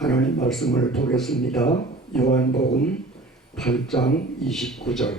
하나님 말씀을 보겠습니다. 요한복음 8장 29절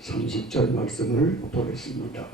30절 말씀을 보겠습니다.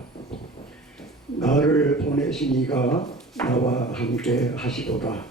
나를 보내신 이가 나와 함께 하시도다.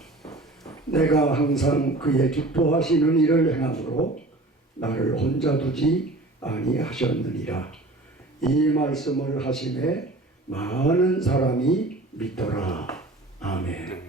내가 항상 그의 기뻐하시는 일을 행함으로 나를 혼자 두지 아니하셨느니라. 이 말씀을 하심에 많은 사람이 믿더라. 아멘.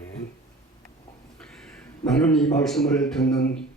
나는 이 말씀을 듣는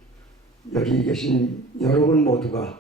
여기 계신 여러분 모두가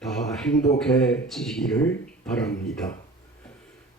다 행복해지시기를 바랍니다.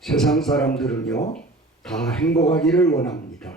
세상 사람들은요, 다 행복하기를 원합니다.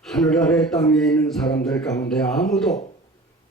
하늘 아래 땅 위에 있는 사람들 가운데 아무도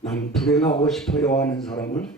난 불행하고 싶어요 하는 사람은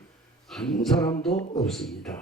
한 사람도 없습니다.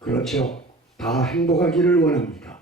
그렇죠. 다 행복하기를 원합니다.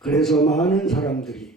그래서 많은 사람들이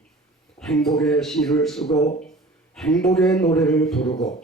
행복의 시를 쓰고 행복의 노래를 부르고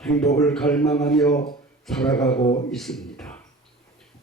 행복을 갈망하며 살아가고 있습니다.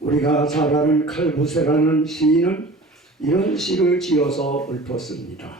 우리가 잘 아는 칼부세라는 시인은 이런 시를 지어서 읊었습니다.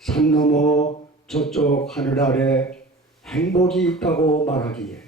산 너머 저쪽 하늘 아래 행복이 있다고 말하기에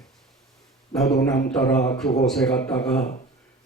나도 남 따라 그곳에 갔다가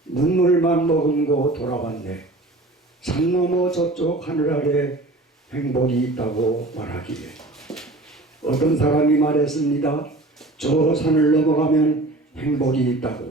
눈물만 머금고 돌아왔네. 산 너머 저쪽 하늘 아래 행복이 있다고 말하기에 어떤 사람이 말했습니다. 저 산을 넘어가면 행복이 있다고.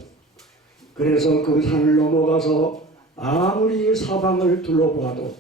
그래서 그 산을 넘어가서 아무리 사방을 둘러보아도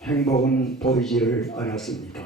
행복은 보이지를 않았습니다.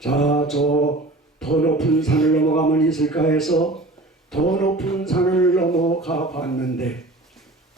자, 저 더 높은 산을 넘어가면 있을까 해서 더 높은 산을 넘어가 봤는데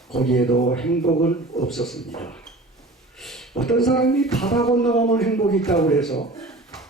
거기에도 행복은 없었습니다. 어떤 사람이 바다 건너가면 행복이 있다고 해서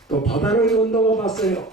또 바다를 건너가 봤어요.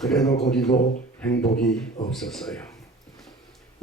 그래도 거기도 행복이 없었어요.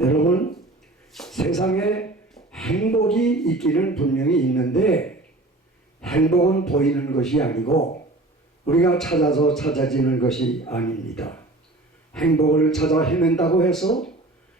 여러분, 세상에 행복이 있기는 분명히 있는데 행복은 보이는 것이 아니고 우리가 찾아서 찾아지는 것이 아닙니다. 행복을 찾아 헤맨다고 해서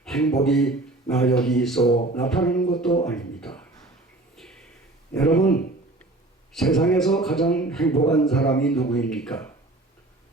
행복이 나 여기 있어 나타나는 것도 아닙니다. 여러분, 세상에서 가장 행복한 사람이 누구입니까?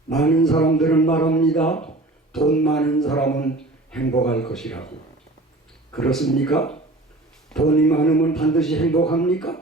많은 사람들은 말합니다. 돈 많은 사람은 행복할 것이라고. 그렇습니까? 돈이 많으면 반드시 행복합니까?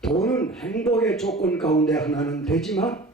돈은 행복의 조건 가운데 하나는 되지만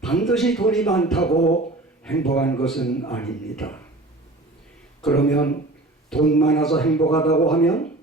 반드시 돈이 많다고 행복한 것은 아닙니다. 그러면 돈 많아서 행복하다고 하면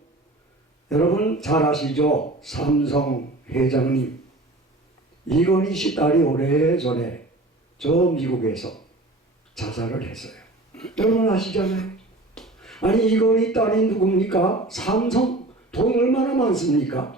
여러분 잘 아시죠? 삼성 회장님 이건희 씨 딸이 오래전에 저 미국에서 자살을 했어요. 여러분 아시잖아요. 아니 이건희 딸이 누굽니까? 삼성 돈 얼마나 많습니까?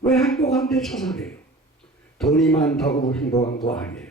왜 행복한데 자살해요? 돈이 많다고 행복한 거 아니에요.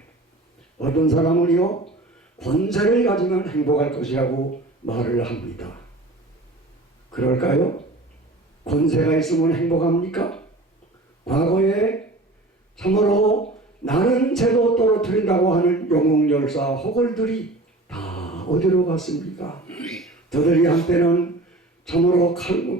어떤 사람은요 권세를 가지면 행복할 것이라고 말을 합니다. 그럴까요? 권세가 있으면 행복합니까? 과거에 참으로 나는 제도 떨어뜨린다고 하는 영웅열사 호걸들이 다 어디로 갔습니까? 저들이 한때는 참으로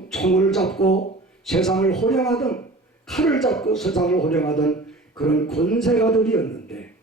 총을 잡고 세상을 호령하던 칼을 잡고 세상을 호령하던 그런 권세가들이었는데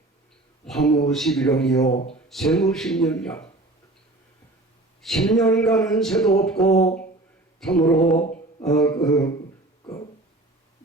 화무 11형이요 세무 10년이라 10년간은 새도 없고 참으로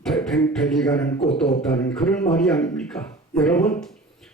백리가는 꽃도 없다는 그런 말이 아닙니까? 여러분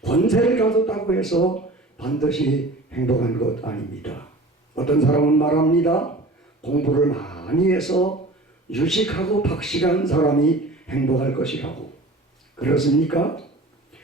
권세를 가졌다고 해서 반드시 행복한 것 아닙니다. 어떤 사람은 말합니다. 공부를 많이 해서 유식하고 박식한 사람이 행복할 것이라고. 그렇습니까?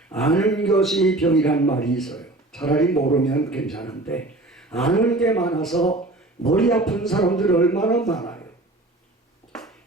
아는 것이 병이란 말이 있어요. 차라리 모르면 괜찮은데 아는 게 많아서 머리 아픈 사람들 얼마나 많아요.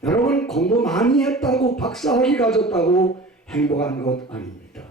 여러분 공부 많이 했다고 박사학위 가졌다고 행복한 것 아닙니다.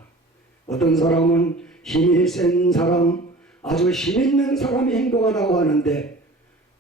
어떤 사람은 힘이 센 사람, 아주 힘 있는 사람이 행복하다고 하는데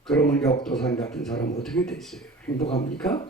그러면 역도산 같은 사람은 어떻게 됐어요? 행복합니까?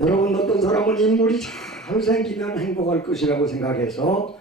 여러분 어떤 사람은 인물이 잘 생기면 행복할 것이라고 생각해서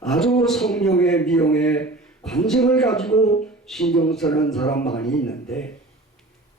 아주 성령의 미용에 관심을 가지고 신경 쓰는 사람 많이 있는데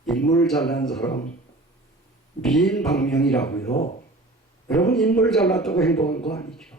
인물 잘난 사람 미인방명이라고요. 여러분 인물 잘났다고 행복한 거 아니죠.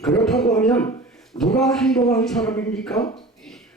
그렇다고 하면 누가 행복한 사람입니까?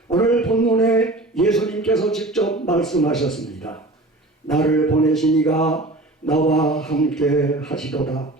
오늘 본문에 예수님께서 직접 말씀하셨습니다. 나를 보내신 이가 나와 함께 하시도다.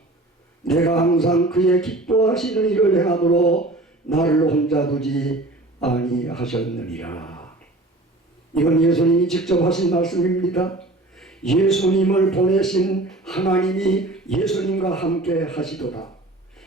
내가 항상 그의 기뻐하시는 일을 행함으로 나를 혼자 두지 아니하셨느니라. 이건 예수님이 직접 하신 말씀입니다. 예수님을 보내신 하나님이 예수님과 함께 하시도다.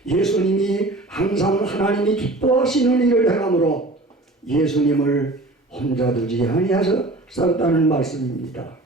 예수님이 항상 하나님이 기뻐하시는 일을 행함으로 예수님을 혼자 두지 아니하셨다는 말씀입니다.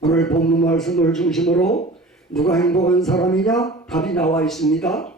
오늘 본문 말씀을 중심으로 누가 행복한 사람이냐? 답이 나와 있습니다.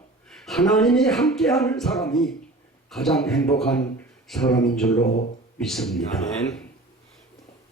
하나님이 함께하는 사람이 가장 행복한 사람인 줄로 믿습니다. 아멘.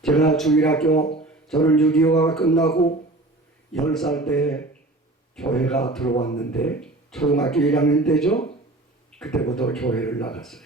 제가 주일학교 저는 6.25가 끝나고 10살 때 교회가 들어왔는데 초등학교 1학년 때죠. 그때부터 교회를 나갔어요.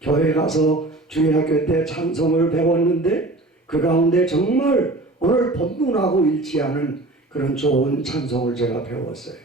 교회 가서 주일학교 때 찬송을 배웠는데 그 가운데 정말 오늘 본문하고 일치하는 그런 좋은 찬송을 제가 배웠어요.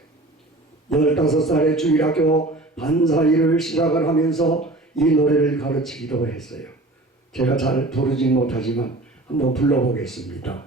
15살에 주일학교 반사일을 시작을 하면서 이 노래를 가르치기도 했어요. 제가 잘 부르진 못하지만 한번 불러보겠습니다.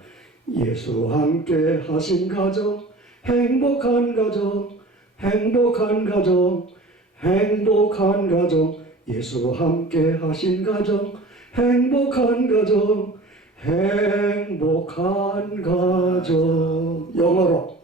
예수 함께 하신 가정, 행복한 가정, 행복한 가정, 행복한 가정, 예수 함께 하신 가정, 행복한 가정, 행복한 가정. 영어로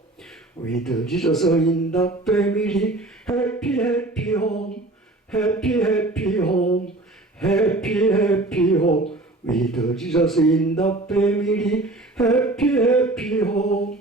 With Jesus in the family, happy happy home, happy happy home, happy happy home. With Jesus in the family, happy happy home,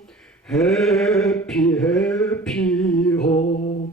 happy happy home.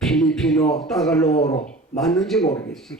필리핀어 따갈로어로 맞는지 모르겠어.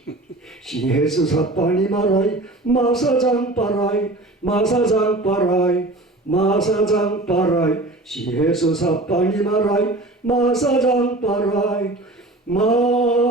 시헤스 사파니 마라이 마사장 빠라이 마사장 빠라이 마사장 빠라이 시헤스 사파니 마라이 마사장 빠라이 마사장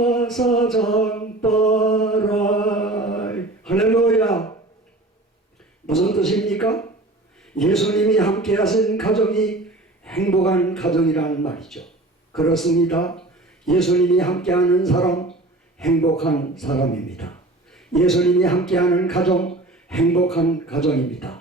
빠라이. 할렐루야. 무슨 뜻입니까? 예수님이 함께 하신 가정이 행복한 가정이라는 말이죠. 그렇습니다. 예수님이 함께하는 사람 행복한 사람입니다. 예수님이 함께하는 가정 행복한 가정입니다.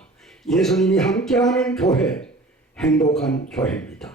예수님이 함께하는 교회 행복한 교회입니다.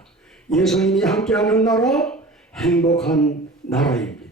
예수님이 함께하는 나라 행복한 나라입니다.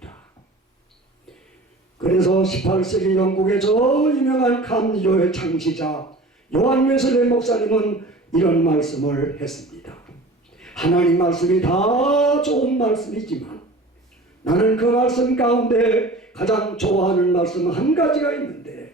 그래서 18세기 영국의 저 유명한 감리교회 창시자 요한 웨슬리 목사님은 이런 말씀을 했습니다. 하나님 말씀이 다 좋은 말씀이지만 나는 그 말씀 가운데 가장 좋아하는 말씀 한 가지가 있는데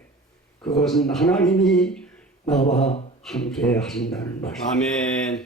그것은 하나님이 나와 함께 하신다는 말씀. 아멘.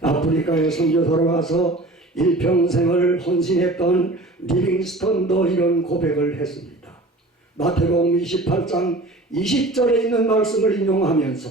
아프리카에 선교사로 가서 일평생을 헌신했던 리빙스턴도 이런 고백을 했습니다. 마태복음 28장 20절에 있는 말씀을 인용하면서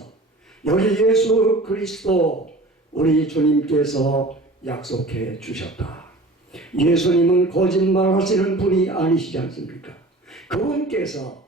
여기 예수 그리스도 우리 주님께서 약속해 주셨다. 예수님은 거짓말하시는 분이 아니시지 않습니까? 그분께서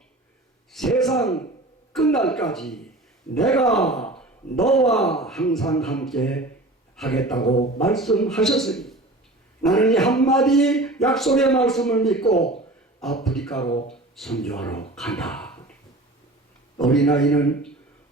세상 끝날까지 내가 너와 항상 함께 하겠다고 말씀하셨으니 나는 이 한마디 약속의 말씀을 믿고 아프리카로 선교하러 간다. 어린아이는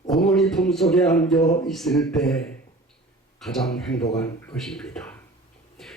어머니 품속에 안겨 있을 때 가장 행복한 것입니다.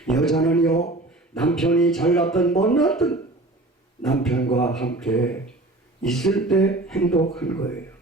여자는요, 남편이 잘났든 못났든 남편과 함께 있을 때 행복한 거예요.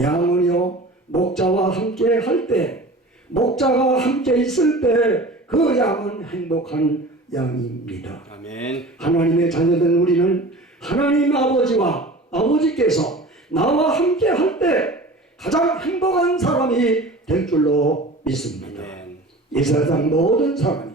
양은요, 목자와 함께 할 때, 목자가 함께 있을 때 그 양은 행복한 양입니다. 아멘. 하나님의 자녀된 우리는 하나님 아버지와 아버지께서 나와 함께 할 때 가장 행복한 사람이 될 줄로 믿습니다. 아멘. 이 세상 모든 사람이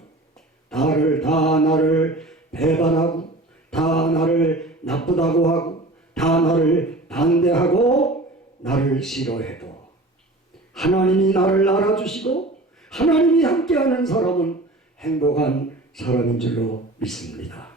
나를 배반하고 다 나를 나쁘다고 하고 다 나를 반대하고 나를 싫어해도 하나님이 나를 알아주시고 하나님이 함께하는 사람은 행복한 사람인 줄로 믿습니다.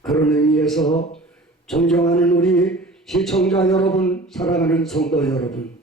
그런 의미에서 존경하는 우리 시청자 여러분, 사랑하는 성도 여러분,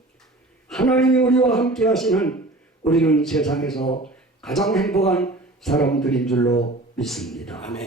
하나님이 우리와 함께 하시는 우리는 세상에서 가장 행복한 사람들인 줄로 믿습니다. 아멘.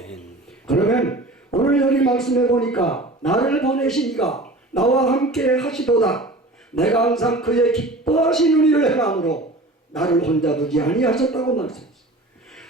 그러면 오늘 여기 말씀해 보니까 나를 보내시니가 나와 함께 하시도다. 내가 항상 그의 기뻐하시는 일을 행함으로 나를 혼자 두지 아니하셨다고 말씀했어요.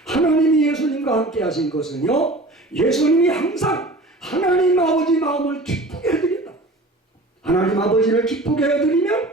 하나님이 예수님과 함께 하신 것은요, 예수님이 항상 하나님 아버지 마음을 기쁘게 해드린다. 하나님 아버지를 기쁘게 해드리면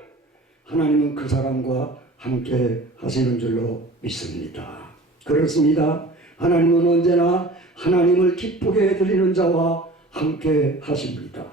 하나님은 그 사람과 함께 하시는 줄로 믿습니다. 그렇습니다. 하나님은 언제나 하나님을 기쁘게 해드리는 자와 함께 하십니다.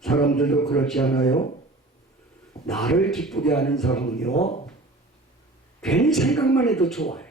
사람들도 그렇지 않아요? 나를 기쁘게 하는 사람은요, 괜히 생각만 해도 좋아요.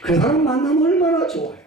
그 사람 만나면 얼마나 좋아요.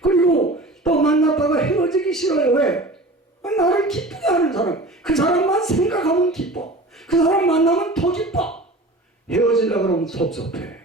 그리고 또 만났다가 헤어지기 싫어요. 왜? 나를 기쁘게 하는 사람, 그 사람만 생각하면 기뻐. 그 사람 만나면 더 기뻐. 헤어지려고 그러면 섭섭해.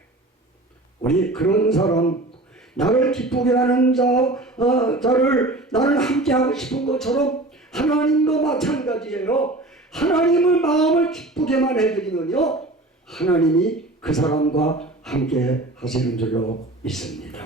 우리 그런 사람, 나를 기쁘게 하는 자를 나는 함께하고 싶은 것처럼 하나님도 마찬가지예요. 하나님을 마음을 기쁘게만 해드리면요, 하나님이 그 사람과 함께 하시는 줄로 믿습니다.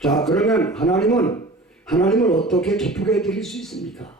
자, 그러면 하나님을 어떻게 기쁘게 해드릴 수 있습니까?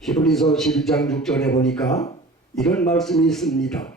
히브리서 11장 6절에 보니까 이런 말씀이 있습니다.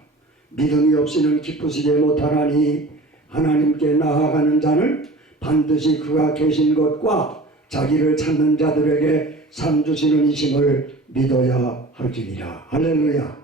믿음이 없이는 기쁘시게 못하나니 하나님께 나아가는 자는 반드시 그가 계신 것과 자기를 찾는 자들에게 산 주시는 이심을 믿어야 할지니라. 할렐루야.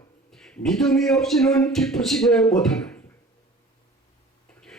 믿음이 없이는 기쁘시게 못하나니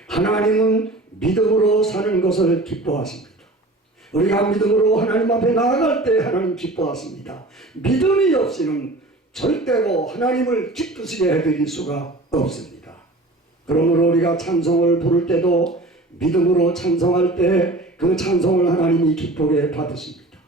하나님은 믿음으로 사는 것을 기뻐하십니다. 우리가 믿음으로 하나님 앞에 나아갈 때 하나님 기뻐하십니다. 믿음이 없이는 절대로 하나님을 기쁘시게 해드릴 수가 없습니다. 그러므로 우리가 찬송을 부를 때도 믿음으로 찬송할 때 그 찬송을 하나님이 기쁘게 받으십니다.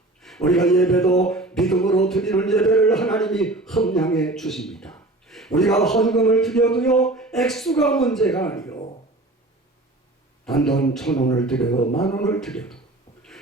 우리가 예배도 믿음으로 드리는 예배를 하나님이 흠량해 주십니다. 우리가 헌금을 드려도요, 액수가 문제가 아니요, 단돈 1,000원을 드려도 10,000원을 드려도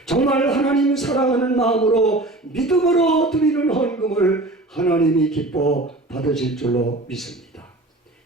정말 하나님 사랑하는 마음으로 믿음으로 드리는 헌금을 하나님이 기뻐 받으실 줄로 믿습니다.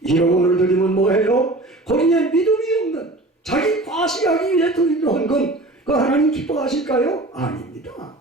1억 원을 드리면 뭐예요? 거기에 믿음이 없는 자기 과시하기 위해 드리는 헌금, 그 하나님 기뻐하실까요? 아닙니다.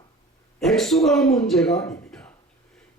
액수가 문제가 아닙니다.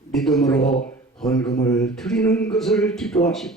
믿음으로 헌금을 드리는 것을 기뻐하시고,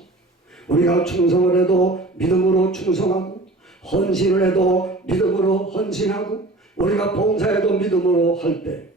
우리가 충성을 해도 믿음으로 충성하고, 헌신을 해도 믿음으로 헌신하고, 우리가 봉사해도 믿음으로 할 때,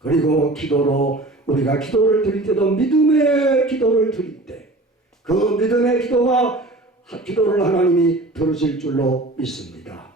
그리고 기도로 우리가 기도를 드릴 때도 믿음의 기도를 드릴 때, 그 믿음의 기도를 하나님이 들으실 줄로 믿습니다.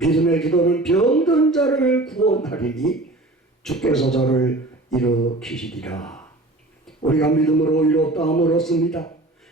믿음의 기도는 병든 자를 구원하리니 주께서 저를 일으키시리라. 우리가 믿음으로 이뤘다함을 얻습니다.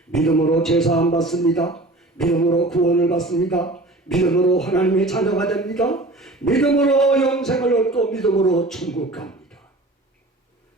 믿음으로 제사함 받습니다. 믿음으로 구원을 받습니다. 믿음으로 하나님의 자녀가 됩니다. 믿음으로 영생을 얻고 믿음으로 천국 갑니다.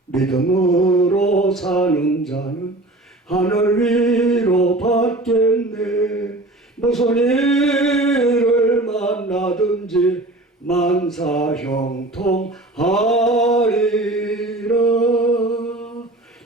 믿음으로 사는 자는 하늘 위로 받겠네. 무슨 일을 만나든지 만사형통하리라.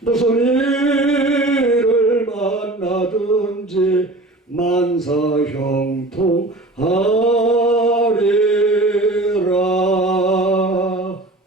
무슨 일을 만나든지 만사형통하리라.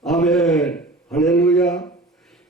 아멘. 할렐루야.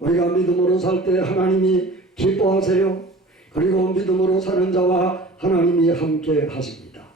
우리가 믿음으로 살 때 하나님이 기뻐하세요. 그리고 믿음으로 사는 자와 하나님이 함께 하십니다.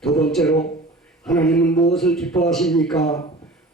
두 번째로, 하나님은 무엇을 기뻐하십니까?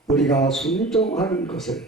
우리가 순종하는 것을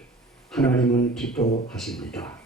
하나님은 기뻐하십니다.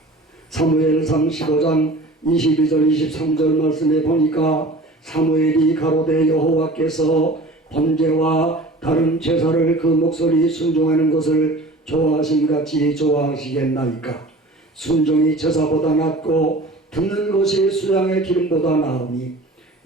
사무엘상 15장 22절 23절 말씀에 보니까 사무엘이 가로되 여호와께서 번제와 다른 제사를 그 목소리 순종하는 것을 좋아하심같이 좋아하시겠나이까? 순종이 제사보다 낫고 듣는 것이 수양의 기름보다 나으니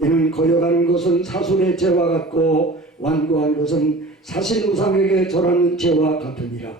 이는 거역하는 것은 사술의 죄와 같고 완고한 것은 사신 우상에게 절하는 죄와 같으니라.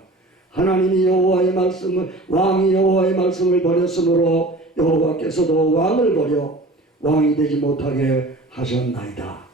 하나님이 여호와의 말씀을, 왕이 여호와의 말씀을 버렸으므로 여호와께서도 왕을 버려 왕이 되지 못하게 하셨나이다.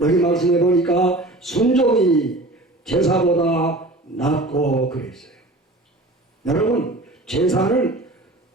여기 말씀해 보니까 순종이 제사보다 낫고 그랬어요. 여러분, 제사는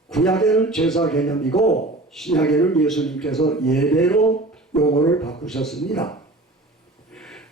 구약에는 제사 개념이고 신약에는 예수님께서 예배로 용어를 바꾸셨습니다.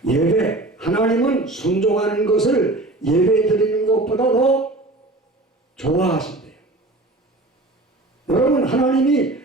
예배, 하나님은 순종하는 것을 예배 드리는 것보다 더 좋아하신대요. 여러분, 하나님이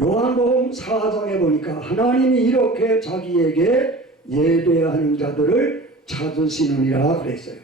요한복음 4장에 보니까 하나님이 이렇게 자기에게 예배하는 자들을 찾으시느니라 그랬어요.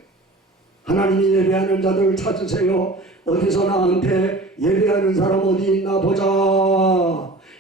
하나님이 예배하는 자들을 찾으세요. 어디서 나한테 예배하는 사람 어디 있나 보자.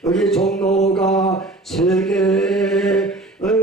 여기 종로가 세계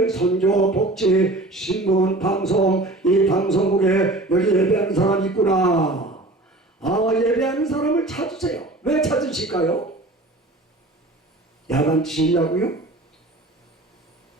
선교, 복지, 신문, 방송, 이 방송국에 여기 예배하는 사람이 있구나. 아, 예배하는 사람을 찾으세요. 왜 찾으실까요? 야단 치시려고요?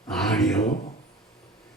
아니요.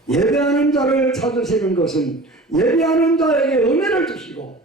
예배하는 자를 찾으시는 것은 예배하는 자에게 은혜를 주시고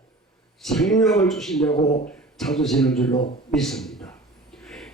생명을 주시려고 찾으시는 줄로 믿습니다.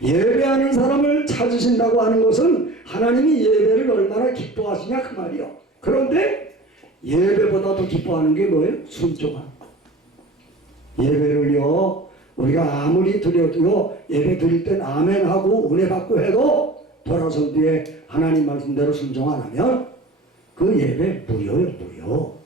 예배하는 사람을 찾으신다고 하는 것은 하나님이 예배를 얼마나 기뻐하시냐 그 말이요. 그런데 예배보다 더 기뻐하는 게 뭐예요? 순종함. 예배를요, 우리가 아무리 드려도요, 예배 드릴 땐 아멘하고 은혜 받고 해도 돌아선 뒤에 하나님 말씀대로 순종 안 하면 그 예배 무효요, 무효.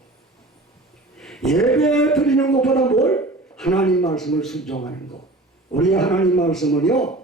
예배 드리는 것보다 뭘? 하나님 말씀을 순종하는 것. 우리 하나님 말씀은요,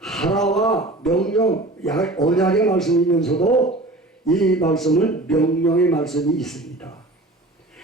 하라와 명령, 언약의 말씀이면서도 이 말씀은 명령의 말씀이 있습니다.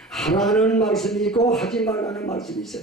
하라는 말씀이 있고 하지 말라는 말씀이 있어요.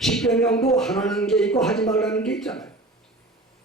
십계명도 하라는 게 있고 하지 말라는 게 있잖아요.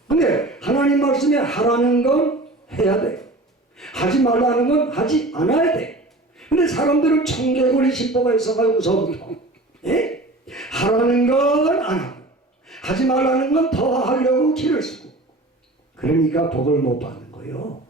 근데 하나님 말씀에 하라는 건 해야 돼요. 하지 말라는 건 하지 않아야 돼. 근데 사람들은 청개구리 신보가 있어가지고 무서운 거. 예? 하라는 건 안 하고 하지 말라는 건 더 하려고 길을 쓰고, 그러니까 복을 못 받는 거예요.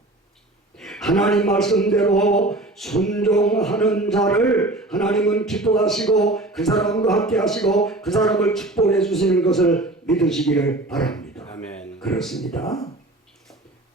하나님 말씀대로 순종하는 자를 하나님은 기뻐하시고 그 사람과 함께 하시고 그 사람을 축복해 주시는 것을 믿으시기를 바랍니다. 아멘. 그렇습니다.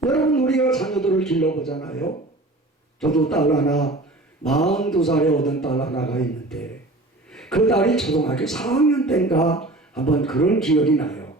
여러분, 우리가 자녀들을 길러보잖아요. 저도 딸 하나, 42살에 얻은 딸 하나가 있는데 그 딸이 초등학교 4학년 때인가 한번 그런 기억이 나요.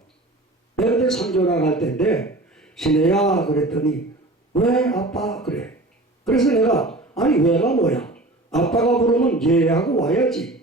내가 그때 선교 나갈 때인데 신혜야 그랬더니 왜 아빠 그래. 그래서 내가 아니 왜가 뭐야. 아빠가 부르면 예하고 와야지.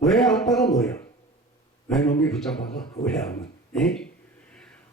왜 아빠가 뭐야. 왜 놈이 붙잡아가 왜 하면. 에?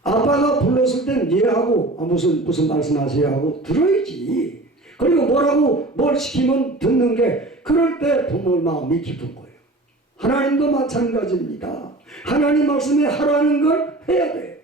아빠가 불렀을 땐 예하고 무슨 말씀하세요 하고 들어야지. 그리고 뭐라고 뭘 시키면 듣는 게 그럴 때 부모 마음이 기쁜 거예요. 하나님도 마찬가지입니다. 하나님 말씀에 하라는 걸 해야 돼.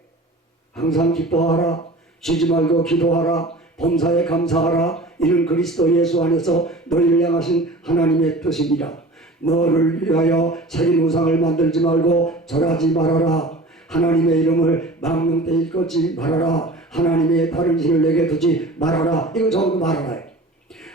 항상 기뻐하라. 쉬지 말고 기도하라. 범사에 감사하라. 이는 그리스도 예수 안에서 너희를 향하신 하나님의 뜻입니다. 너를 위하여 새긴 우상을 만들지 말고 절하지 말아라. 하나님의 이름을 망령되이 일컫지 말아라. 하나님의 다른 신을 내게 두지 말아라. 이거 전부 말아라.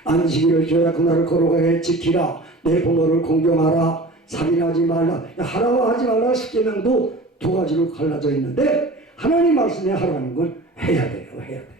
안식일을 줘야 그날을 거룩하게 지키라. 내 부모를 공경하라. 살인하지 말라. 하라고 하지 말라. 십계명도 두 가지로 갈라져 있는데 하나님 말씀에 하라는 건 해야 돼요. 해야 돼요.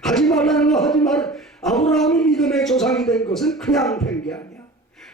하지 말라는 거 하지 말. 아브라함이 믿음의 조상이 된 것은 그냥 된 게 아니야.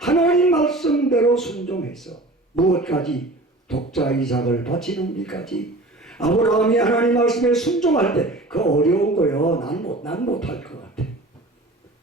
하나님 말씀대로 순종해서 무엇까지 독자 이삭을 바치는 일까지 아브라함이 하나님 말씀에 순종할 때 그 어려운 거요. 난 못할 것 같아.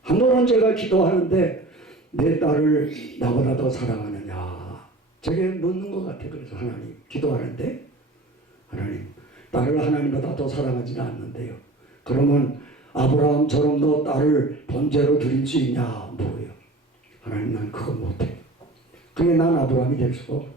한 번은 제가 기도하는데 내 딸을 나보다 더 사랑하느냐 저게 묻는 것 같아. 그래서 하나님 기도하는데 하나님 딸을 하나님보다 더 사랑하지는 않는데요. 그러면 아브라함처럼 너 딸을 번제로 드릴 수 있냐 뭐예요. 하나님 난 그건 못해. 그게 난 아브라함이 될 수가 없어.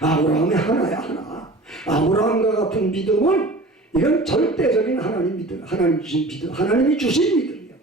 아브라함이 하나야 하나. 아브라함과 같은 믿음은 이건 절대적인 하나님 믿음, 하나님 주신 믿음, 하나님이 주신 믿음이야.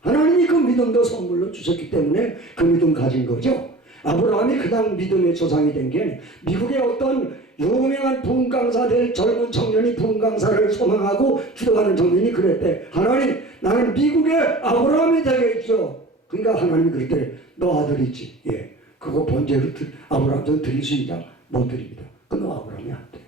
하나님이 그 믿음도 선물로 주셨기 때문에 그 믿음 가진 거죠. 아브라함이 그냥 믿음의 조상이 된 게 아니에요. 미국의 어떤 유명한 부흥강사 될 젊은 청년이 부흥강사를 소망하고 기도하는 청년이 그랬대. 하나님 나는 미국의 아브라함이 되겠죠. 그러니까 하나님이 그랬대. 너 아들 있지? 예. 그거 번제로 아브라함도 드릴 수 있냐? 못 드립니다. 그럼 아브라함이 안 돼.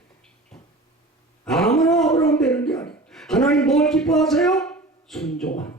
아무나 아브라함 되는 게 아니야. 하나님 뭘 기뻐하세요? 순종하는 거.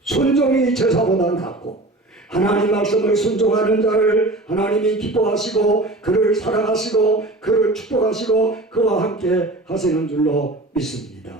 순종이 제사보다 낫고 하나님 말씀을 순종하는 자를 하나님이 기뻐하시고 그를 사랑하시고 그를 축복하시고 그와 함께 하시는 줄로 믿습니다.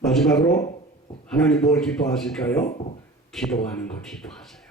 마지막으로 하나님 뭘 기뻐하실까요? 기도하는 거 기뻐하세요.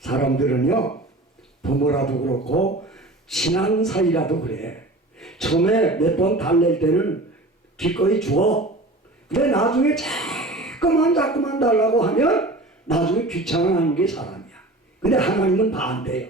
사람들은요, 부모라도 그렇고 친한 사이라도 그래. 처음에 몇 번 달랠 때는 기꺼이 주어. 근데 나중에 자꾸만 달라고 하면 나중에 귀찮아하는 게 사람이야. 근데 하나님은 반대예요.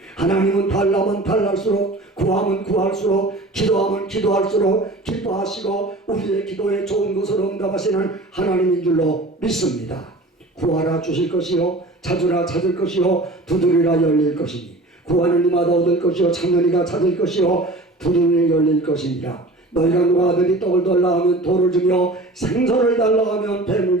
하나님은 달라면 달랄수록, 구하면 구할수록, 기도하면 기도할수록 기뻐하시고 우리의 기도에 좋은 것을 응답하시는 하나님인 줄로 믿습니다. 구하라 주실 것이요, 찾으라 찾을 것이요, 두드리라 열릴 것이니 구하는 이마다 얻을 것이요, 찾는 이가 찾을 것이요, 두드리라 열릴 것이니라. 너희가 누가 아들이 떡을 달라 하면 돌을 주며 생선을 달라 하면 뱀을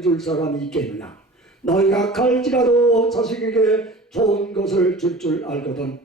줄 사람이 있겠느냐. 너희가 갈지라도 자식에게 좋은 것을 줄 알거든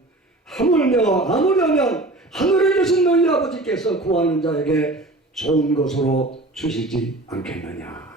하물며 하늘에 계신 너희 아버지께서 구하는 자에게 좋은 것으로 주시지 않겠느냐.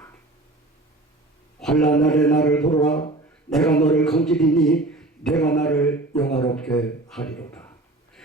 환난 날에 나를 부르라. 내가 너를 건지리니 내가 나를 영화롭게 하리로다.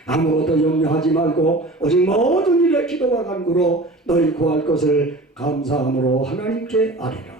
아무것도 염려하지 말고 오직 모든 일에 기도와 간구로 너희 구할 것을 감사함으로 하나님께 아뢰라.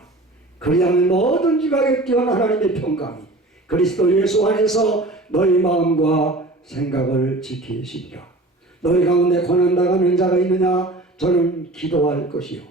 그리하면 모든 지각에 뛰어난 하나님의 평강이 그리스도 예수 안에서 너희 마음과 생각을 지키시리라. 너희 가운데 고난당하는 자가 있느냐? 저는 기도할 것이요,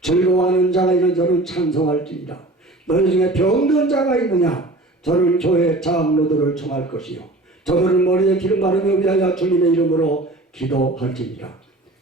즐거워하는 자가 있는 저는 찬송할지니라. 너희 중에 병든 자가 있느냐? 저는 교회 장로들을 청할 것이요, 저들은 머리에 기름 바르며 위하여 주님의 이름으로 기도할지니라.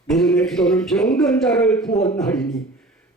믿음의 기도는 병든 자를 구원하리니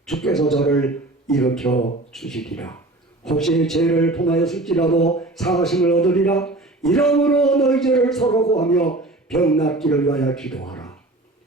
주께서 저를 일으켜 주시리라. 혹시 죄를 범하였을지라도 사하심을 얻으리라. 이러므로 너희 죄를 서로 고하며 병 낫기를 위하여 기도하라.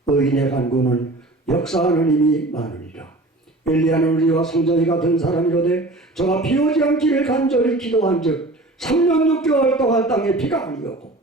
의인의 간구는 역사하는 힘이 많으리라. 엘리야는 우리와 성전이 같은 사람이로되 저가 비 오지 않기를 간절히 기도한즉 3년 6개월 동안 땅에 비가 아니었고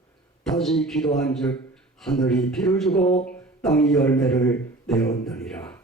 다시 기도한즉 하늘이 비를 주고 땅이 열매를 내었느니라.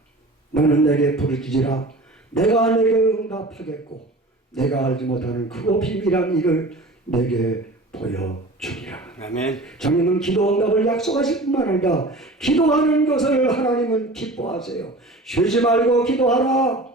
너는 내게 부르짖으라. 내가 내게 응답하겠고 내가 알지 못하는 크고 비밀한 일을 내게 보여주리라. 아멘. 주님은 기도 응답을 약속하실 뿐만 아니라 기도하는 것을 하나님은 기뻐하세요. 쉬지 말고 기도하라.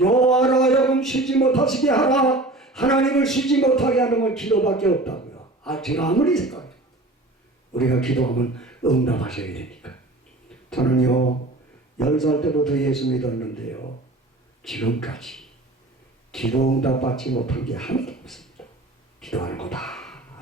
여호와라 여금 쉬지 못하시게 하라. 하나님을 쉬지 못하게 하는 건 기도밖에 없다고요. 제가 아무리 생각해도 우리가 기도하면 응답하셔야 되니까. 저는요 10살 때부터 예수 믿었는데요 지금까지 기도 응답 받지 못한 게 하나도 없습니다. 기도하는 거 다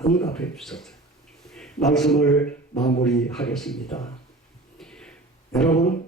응답해 주셨어요. 말씀을 마무리하겠습니다. 여러분,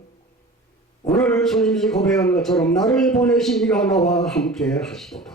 오늘 주님이 고백한 것처럼 나를 보내신 이가 나와 함께 하시도다.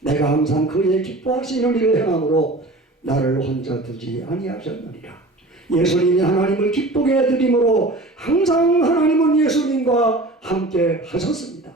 내가 항상 그의 기뻐하시는 일을 행함으로 나를 혼자 두지 아니하셨느니라. 예수님이 하나님을 기쁘게 해드림으로 항상 하나님은 예수님과 함께 하셨습니다.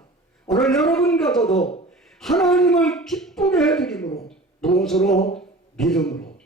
오늘 여러분과 저도 하나님을 기쁘게 해드림으로 무엇으로? 믿음으로,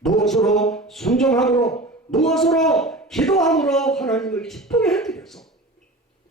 무엇으로? 순종함으로, 무엇으로? 기도함으로 하나님을 기쁘게 해드려서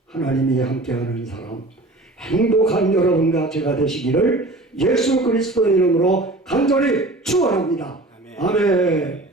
하나님이 함께하는 사람, 행복한 여러분과 제가 되시기를 예수 그리스도의 이름으로 간절히 축원합니다. 아멘.